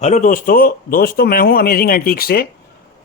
Hello दोस्तों मैं हूं अमेजिंग एंटीक से।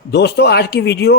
दोस्तों आज की वीडियो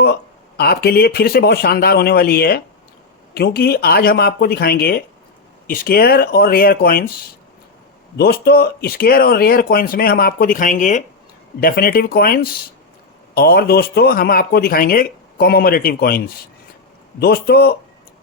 आपके लिए फिर से बहुत शानदार होने वाली है, क्योंकि आज हम आपको दिखाएंगे स्केयर और रेयर कॉइन्स। दोस्तों स्केयर और रेयर कॉइन्स में हम आपको दिखाएंगे डेफिनेटिव कॉइन्स, और दोस्तों हम आपको दिखाएंगे कॉमोमरेटिव कॉइन्स। दोस्तों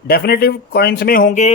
डेफिनेटिव कॉइन्स में होंगे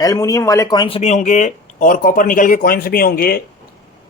एल्युमिनियम वाले कॉइन्स भी होंगे और कॉपर निकल के कॉइन्स भी होंगे।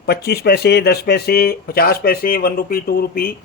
25 पैसे, 10 पैसे, 50 पैसे, 1 रुपी, 2 रुपी।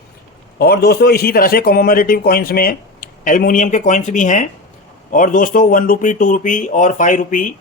और दोस्तों इसी तरह से कॉमोमरेटिव कॉइन्स में एल्युमिनियम के कॉइन्स भी हैं। और दोस्तों 1 रुपी, 2 रुपी और 5 रुपी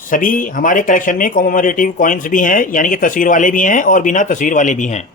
सभी हमारे कलेक्शन में कॉमोमरेटिव कॉइन्स भी हैं, यानी कि तस्वीर वाले भी हैं और बिना तस्वीर वाले भी हैं।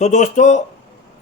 तो दोस्तों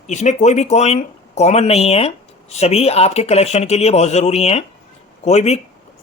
इसमें कोई भी कॉइन कॉमन नहीं है, सभी आपके कलेक्शन के लिए बहुत ज़रूरी हैं। कोई भी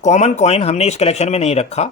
कॉमन कॉइन हमने इस कलेक्शन में नहीं रखा।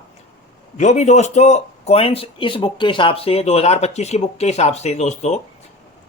जो भी दोस्तों कॉइन्स इस बुक के हिसाब से 2025 की बुक के हिसाब से दोस्तों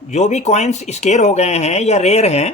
जो भी कॉइन्स स्केयर हो गए हैं या रेयर हैं,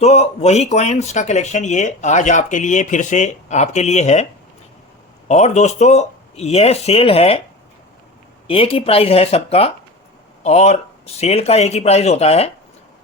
तो वही कॉइन्स का कलेक्शन ये आज आपके लिए फिर से आपके लिए है। और दोस्तों यह सेल है, एक ही प्राइस है सबका, और सेल का एक ही प्राइस होता है।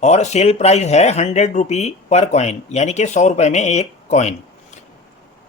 और सेल प्राइस है 100 रुपी पर कॉइन, यानी कि 100 रुपये में एक कॉइन।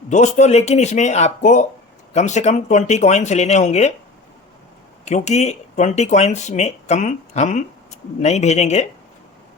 दोस्तों लेकिन इसमें आपको कम से कम 20 कॉइन्स लेने होंगे, क्योंकि 20 कॉइन्स में कम हम नहीं भेजेंगे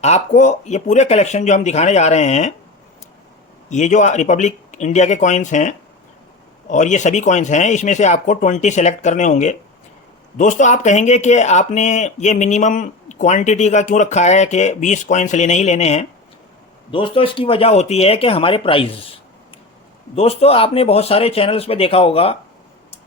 आपको। ये पूरे कलेक्शन जो हम दिखाने जा रहे हैं, ये जो रिपब्लिक इंडिया के कॉइन्स हैं और ये सभी कॉइन्स हैं, इसमें से आपको 20 सेलेक्ट करने होंगे। दोस्तों आप कहेंगे कि आपने ये मिनिमम क्वांटिटी का क्यों रखा है कि 20 कॉइन्स लेने ही लेने हैं। दोस्तों इसकी वजह होती है कि हमारे प्राइस, दोस्तों आपने बहुत सारे चैनल्स पे देखा होगा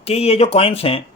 कि ये जो कॉइन्स हैं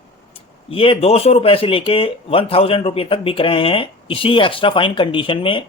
ये 200 रुपये से लेके 1000 रुपये तक बिक रहे हैं, इसी एक्स्ट्रा फाइन कंडीशन में।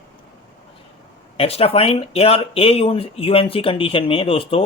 एक्स्ट्रा फाइन और AUNC कंडीशन में दोस्तों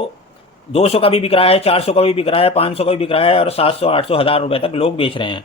200 का भी बिक रहा है, 400 का भी बिक रहा है, 500 का भी बिक रहा है, और 700, 800, 1000 रुपये तक लोग बेच रहे हैं।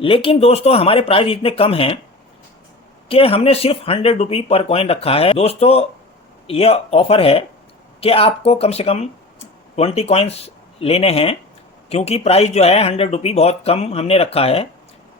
लेकिन दोस्तों हमारे प्राइस इतने कम हैं कि हमने सिर्फ 100 रुपी पर कॉइन रखा है। दोस्तों यह ऑफ़र है कि आपको कम से कम 20 कॉइन्स लेने हैं, क्योंकि प्राइस जो है 100 रुपी बहुत कम हमने रखा है।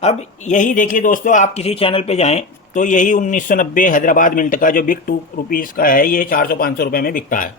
अब यही देखिए दोस्तों, आप किसी चैनल पे जाएं तो यही 1990 हैदराबाद मिंट का जो बिग 2 रुपीज़ का है, ये 400-500 रुपये में बिकता है,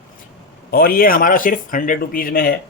और ये हमारा सिर्फ 100 रुपीज़ में है।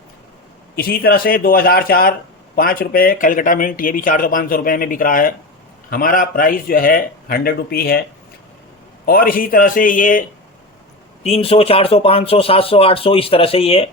इसी तरह से 2004 5 रुपये कलकत्ता मिंट, ये भी 400-500 रुपये में बिक रहा है, हमारा प्राइस जो है 100 रुपी है। और इसी तरह से ये 300, 400, 500, 700, 800 इस तरह से ये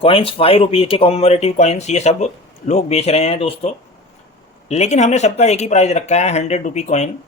कॉइन्स 5 रुपये के कॉमोमरेटिव कॉइन्स ये सब लोग बेच रहे हैं दोस्तों। लेकिन हमने सबका एक ही प्राइस रखा है, 100 रुपी कॉइन।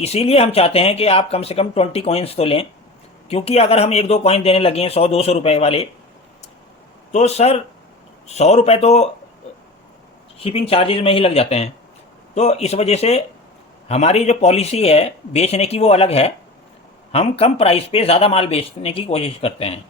इसीलिए हम चाहते हैं कि आप कम से कम 20 कॉइन्स तो लें, क्योंकि अगर हम 1-2 कॉइन देने लगे हैं 100-200 रुपये वाले, तो सर 100 रुपये तो शिपिंग चार्जेस में ही लग जाते हैं। तो इस वजह से हमारी जो पॉलिसी है बेचने की वो अलग है। हम कम प्राइस पे ज़्यादा माल बेचने की कोशिश करते हैं।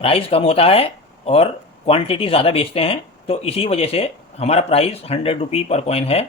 प्राइस कम होता है और क्वांटिटी ज़्यादा बेचते हैं, तो इसी वजह से हमारा प्राइस 100 रुपी पर कॉइन है।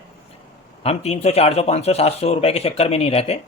हम 300, 400, 500, 700 रुपये के चक्कर में नहीं रहते।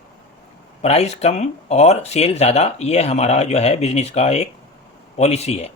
प्राइस कम और सेल ज़्यादा, ये हमारा जो है बिज़नेस का एक पॉलिसी है।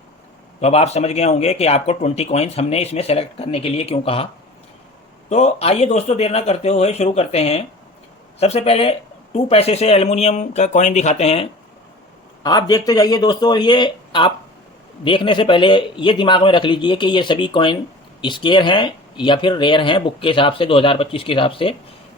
तो अब आप समझ गए होंगे कि आपको 20 कॉइन्स हमने इसमें सेलेक्ट करने के लिए क्यों कहा। तो आइए दोस्तों देर ना करते हुए शुरू करते हैं। सबसे पहले 2 पैसे से एल्युमिनियम का कॉइन दिखाते हैं। आप देखते जाइए दोस्तों, ये आप देखने से पहले ये दिमाग में रख लीजिए कि ये सभी कॉइन स्केयर हैं या फिर रेयर हैं बुक के हिसाब से, 2025 के हिसाब से,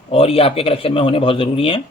और ये आपके कलेक्शन में होने बहुत ज़रूरी हैं।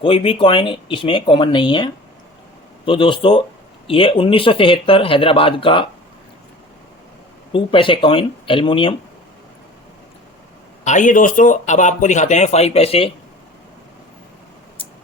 कोई भी कॉइन इसमें कॉमन नहीं है। तो दोस्तों ये 1973 हैदराबाद का 2 पैसे कॉइन एल्युमिनियम। आइए दोस्तों अब आपको दिखाते हैं 5 पैसे,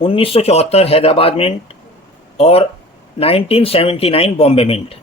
1974 हैदराबाद मिंट और 1979 बॉम्बे मिंट।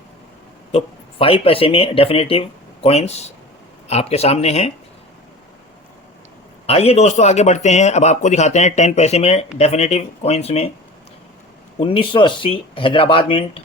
तो 5 पैसे में डेफिनेटिव कॉइन्स आपके सामने हैं। आइए दोस्तों आगे बढ़ते हैं, अब आपको दिखाते हैं 10 पैसे में डेफिनेटिव कॉइन्स में 1980 Hyderabad mint,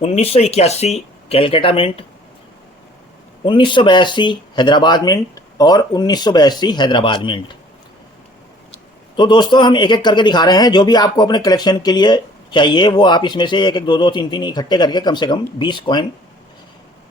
1981 Calcutta mint, 1982 Hyderabad mint और 1982 हैदराबाद मिंट। तो दोस्तों हम एक एक करके दिखा रहे हैं। जो भी आपको अपने कलेक्शन के लिए चाहिए वो आप इसमें से एक एक, दो दो, तीन तीन इकट्ठे करके कम से कम 20 कॉइन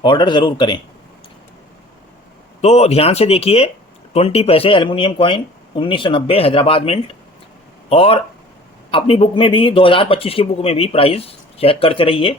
ऑर्डर ज़रूर करें। तो ध्यान से देखिए, 20 पैसे एल्युमिनियम कॉइन 1990 हैदराबाद मिंट। और अपनी बुक में भी 2025 की बुक में भी प्राइस चेक करते रहिए,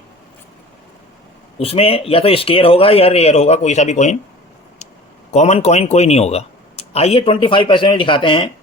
उसमें या तो स्केयर होगा या रेयर होगा, कोई सा भी कॉइन, कॉमन कॉइन कोई नहीं होगा। आइए 25 पैसे में दिखाते हैं।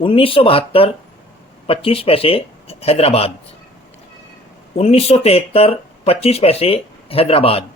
1972 25 पैसे हैदराबाद, 1973 25 पैसे हैदराबाद,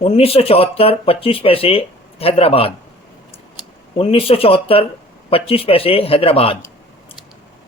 1974 25 पैसे हैदराबाद, 1974 25 पैसे हैदराबाद,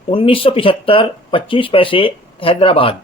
1975 25 पैसे हैदराबाद,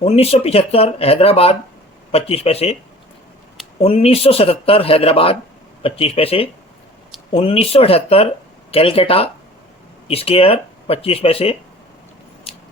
1975 हैदराबाद 25 पैसे, 1977 हैदराबाद 25 पैसे, 1978 कैलकाटा स्केयर 25 पैसे,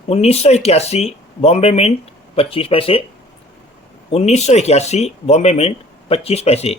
1981 बॉम्बे मिंट 25 पैसे, 1981 बॉम्बे मिंट 25 पैसे।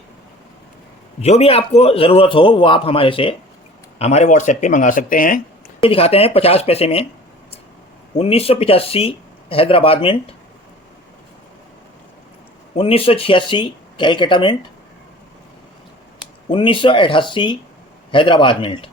जो भी आपको ज़रूरत हो वो आप हमारे व्हाट्सएप पे मंगा सकते हैं। ये दिखाते हैं 50 पैसे में। 1985 Hyderabad mint, 1986 Calcutta mint, 1988 Hyderabad mint.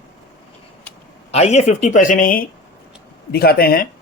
आइए 50 पैसे में ही दिखाते हैं।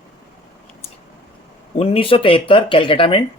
1973 कैलकाटा मिंट,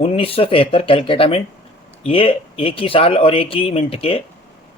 1973 कैलकाटा मिंट। ये एक ही साल और एक ही मिंट के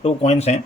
2 कॉइन्स हैं।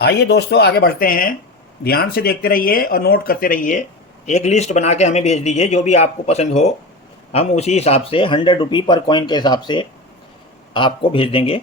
आइए दोस्तों आगे बढ़ते हैं। ध्यान से देखते रहिए और नोट करते रहिए। एक लिस्ट बना के हमें भेज दीजिए, जो भी आपको पसंद हो हम उसी हिसाब से 100 रुपये पर कॉइन के हिसाब से आपको भेज देंगे।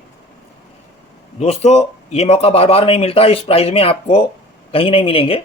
दोस्तों ये मौका बार बार नहीं मिलता, इस प्राइस में आपको कहीं नहीं मिलेंगे।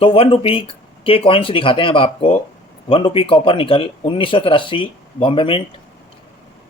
तो 1 रुपये के कॉइन्स दिखाते हैं अब आपको। 1 रुपये copper nickel 1983 Bombay mint,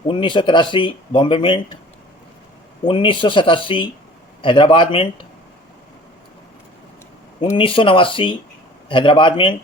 1983 Bombay mint, 1987 Hyderabad mint, 1989 Hyderabad mint,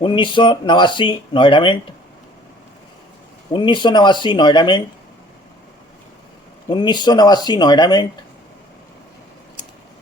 1989 Noida mint, 1989 Noida mint, 1989 Noida mint,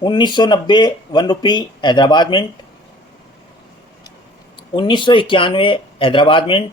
1990 1 रुपये हैदराबाद मिंट, 1991 हैदराबाद मिंट,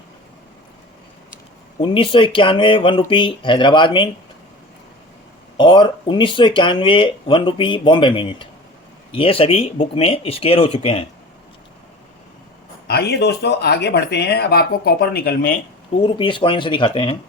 1991 1 रुपये हैदराबाद मिंट और 1991 1 रुपये बॉम्बे मिंट। ये सभी बुक में स्केयर हो चुके हैं। आइए दोस्तों आगे बढ़ते हैं। अब आपको कॉपर निकल में 2 रुपीस कॉइन से दिखाते हैं।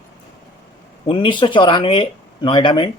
1994 Noida mint,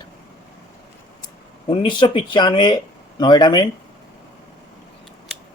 1995 Noida mint,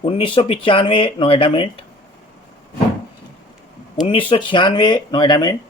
1995 Noida mint, 1996 Noida mint,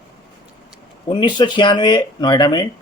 1996 Noida mint,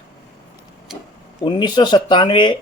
1997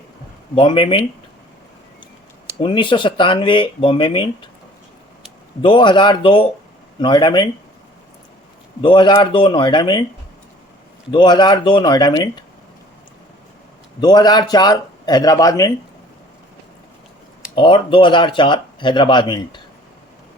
Bombay mint, 1997 Bombay mint, 2002 Noida mint, 2002 Noida mint, 2002 Noida mint, 2004 Hyderabad mint और 2004 हैदराबाद मिंट।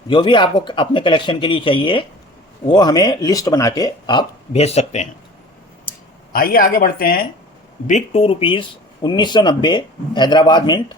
जो भी आपको अपने कलेक्शन के लिए चाहिए वो हमें लिस्ट बना के आप भेज सकते हैं। आइए आगे बढ़ते हैं। Big 2 rupees 1990 Hyderabad mint,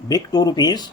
big 2 rupees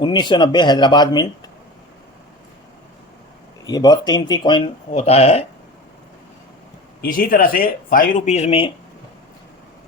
1990 Hyderabad mint. ये बहुत कीमती कॉइन होता है। इसी तरह से 5 रुपीज़ में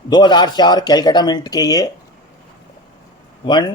2004 कैलकाटा मिंट के ये 1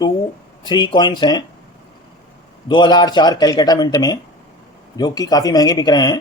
2 3 कॉइन्स हैं 2004 कैलकाटा मिंट में, जो कि काफ़ी महंगे बिक रहे हैं।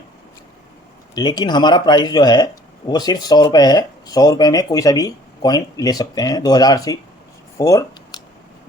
लेकिन हमारा प्राइस जो है वो सिर्फ 100 रुपये है। 100 रुपये में कोई सा भी कॉइन ले सकते हैं।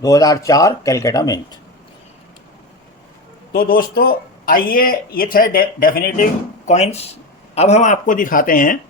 2004 कैलकाटा मिंट। तो दोस्तों आइए, ये थे डेफिनेटिव कॉइन्स। अब हम आपको दिखाते हैं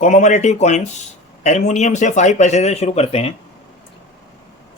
कॉमेमोरेटिव कॉइन्स। एल्युमिनियम से 5 पैसे से शुरू करते हैं।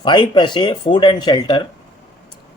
5 पैसे food and shelter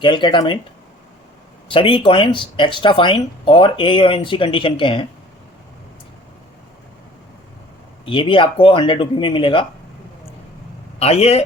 Calcutta mint. सभी कॉइन्स एक्स्ट्रा फाइन और AONC कंडीशन के हैं। ये भी आपको 100 रुपये में मिलेगा। आइए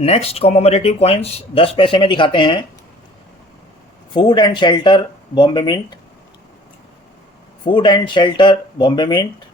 नेक्स्ट कॉमेमोरेटिव कॉइन्स 10 पैसे में दिखाते हैं। Food and shelter Bombay mint, food and shelter Bombay mint.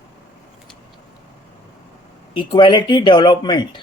Equality development,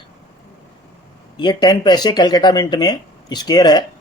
ये 10 पैसे कैलकाटा मिंट में स्केयर है।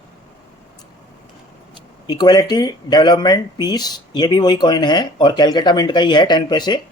इक्वलिटी डेवलपमेंट पीस, ये भी वही कॉइन है और कैलकाटा मिंट का ही है 10 पैसे,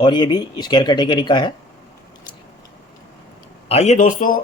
और ये भी स्क्वायर कैटेगरी का है। आइए दोस्तों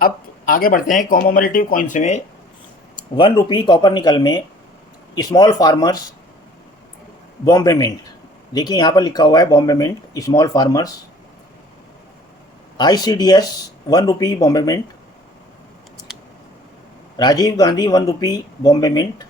अब आगे बढ़ते हैं कॉमोमरेटिव कॉइन्स में। 1 रुपी कॉपर निकल में स्मॉल फार्मर्स बॉम्बे मिंट, देखिए यहाँ पर लिखा हुआ है Bombay mint small farmers. ICDS 1 rupee Bombay mint. Rajiv Gandhi 1 rupee Bombay mint.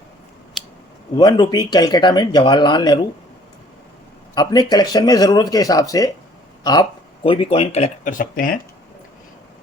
1 rupee Calcutta mint Jawaharlal Nehru. अपने कलेक्शन में ज़रूरत के हिसाब से आप कोई भी कॉइन कलेक्ट कर सकते हैं।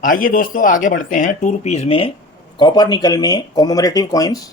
आइए दोस्तों आगे बढ़ते हैं 2 रुपीज़ में कॉपर निकल में commemorative coins.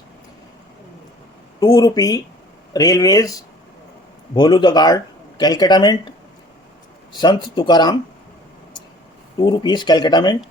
2 rupee railways Bholu the guard Calcutta mint Sant Tukaram 2 rupees Calcutta mint.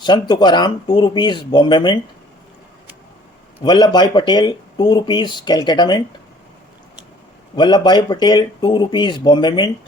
Sant Tukaram 2 rupees Bombay mint. Vallabh Bhai Patel 2 rupees Calcutta mint. Vallabh Bhai Patel 2 rupees Bombay mint.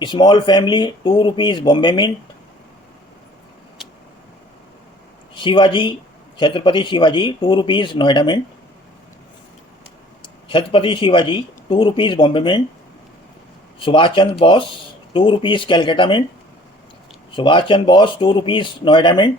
Small family 2 rupees Bombay mint. Shivaji Chhatrapati Shivaji 2 rupees Noida mint. Chhatrapati Shivaji 2 rupees Bombay mint. Subhash Chandra Bose 2 rupees Calcutta mint. Subhash Chandra Bose 2 rupees Noida mint.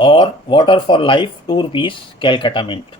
और water for life 2 rupees Calcutta mint.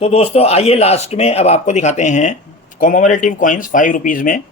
तो दोस्तों आइए last में अब आपको दिखाते हैं कॉमोमरेटिव coins 5 rupees में,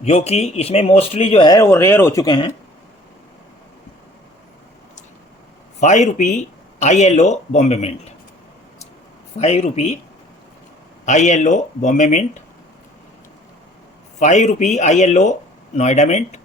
जो कि इसमें मोस्टली जो है वो रेयर हो चुके हैं। 5 rupee ILO Bombay mint. 5 rupee ILO Bombay mint. 5 rupee ILO Noida mint.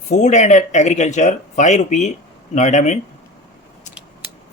Food and agriculture 5 rupee Noida mint.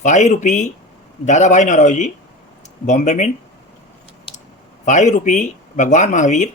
5 rupee Dadabhai Naoroji Bombay mint. 5 rupee Bhagwan Mahavir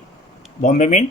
Bombay mint.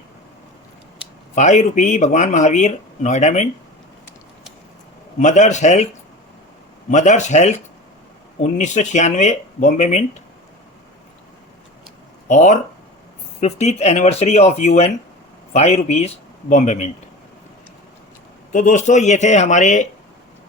5 rupee Bhagwan Mahavir Noida mint. Mother's health 1996 Bombay mint. और 50th anniversary of UN 5 rupees Bombay mint. तो दोस्तों ये थे हमारे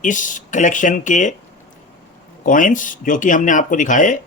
इस कलेक्शन के coins जो कि हमने आपको दिखाए।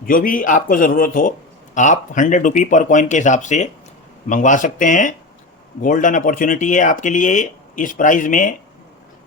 जो भी आपको ज़रूरत हो आप 100 रुपी पर कॉइन के हिसाब से मंगवा सकते हैं। गोल्डन अपॉर्चुनिटी है आपके लिए, इस प्राइस में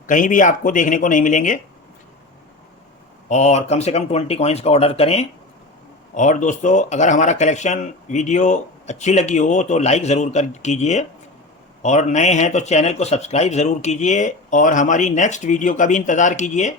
कहीं भी आपको देखने को नहीं मिलेंगे। और कम से कम 20 कॉइन्स का ऑर्डर करें। और दोस्तों अगर हमारा कलेक्शन वीडियो अच्छी लगी हो तो लाइक ज़रूर कीजिए, और नए हैं तो चैनल को सब्सक्राइब ज़रूर कीजिए, और हमारी नेक्स्ट वीडियो का भी इंतज़ार कीजिए।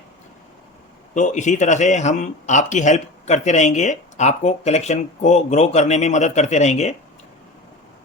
तो इसी तरह से हम आपकी हेल्प करते रहेंगे, आपको कलेक्शन को ग्रो करने में मदद करते रहेंगे।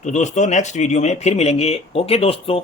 तो दोस्तों नेक्स्ट वीडियो में फिर मिलेंगे। ओके दोस्तों।